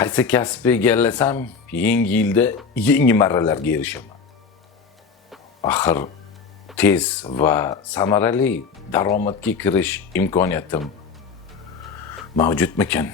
qaysi kasbni egallasam, yangi yilda yangi marralarga erishaman. Axir tez va samarali daromadga kirish imkoniyatim mavjudmikan?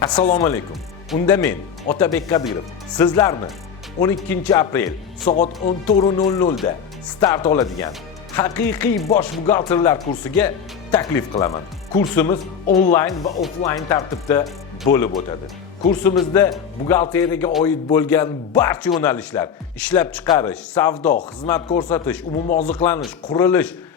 Assalomu alaykum. Unda men Otabek Kadirov sizlarni 12 aprel soat 14:00 da start oladigan haqiqiy bosh buxgalterlar kursiga taklif qilaman. Kursimiz onlayn va offlayn tartibda bo'lib o'tadi. Kursimizda buxgalteriyaga oid bo'lgan barcha yo'nalishlar, ishlab chiqarish, savdo, xizmat ko'rsatish, umumiy oziqlanish, qurilish,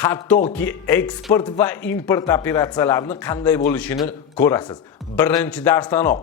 hattoki eksport va import operatsiyalarini qanday bo'lishini ko'rasiz. Birinchi darsdanoq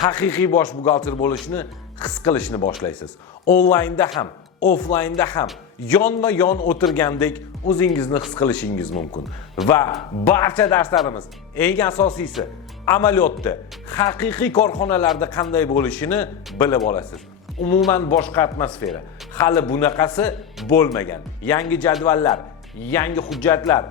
haqiqiy bosh buxgalter bo'lishni his qilishni boshlaysiz. Onlaynda ham, offlaynda ham yonma-yon o'tirgandek o'zingizni his qilishingiz mumkin. Va barcha darslarimiz, eng asosiysi, amaliyotda haqiqiy korxonalarda qanday bo'lishini bilib olasiz. Umuman boshqa atmosfera. Hali bunaqasi bo'lmagan. Yangi jadvallar, yangi hujjatlar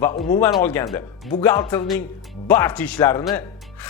va umuman olganda buxgalterning barcha ishlarini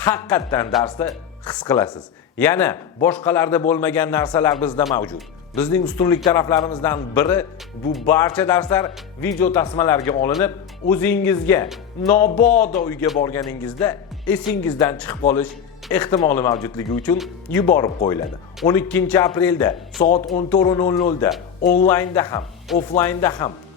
haqiqatan darsda his qilasiz. Yana boshqalarda bo'lmagan narsalar bizda mavjud. Bizning ustunlik taraflarimizdan biri bu barcha darslar video tasmalarga olinib, o'zingizga nobodo uyga borganingizda esingizdan chiqib qolish ehtimoli mavjudligi uchun yuborib qo'yiladi. 12 aprelda soat 14:00 da onlaynda ham, offlaynda ham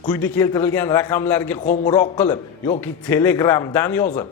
quyida keltirilgan raqamlarga qo'ng'iroq qilib yoki Telegramdan yozib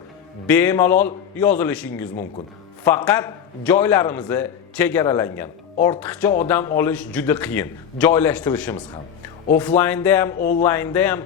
bemalol yozilishingiz mumkin. Faqat joylarimiz chegaralangan. Ortiqcha odam olish juda qiyin. Joylashtirishimiz ham. Offlaynda ham, onlaynda ham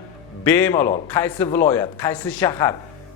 bemalol qaysi viloyat, qaysi shahar,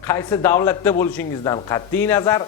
qaysi davlatda bo'lishingizdan qat'iy nazar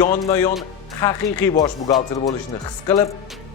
yonma-yon haqiqiy bosh buxgalter bo'lishni his qilib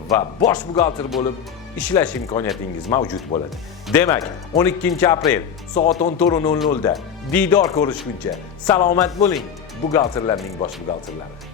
va bosh buxgalter bo'lib ishlash imkoniyatingiz mavjud bo'ladi. Demak, 12 aprel soat 14:00 da diydor ko'rishguncha salomat bo'ling, buxgalterlarning bosh buxgalterlari.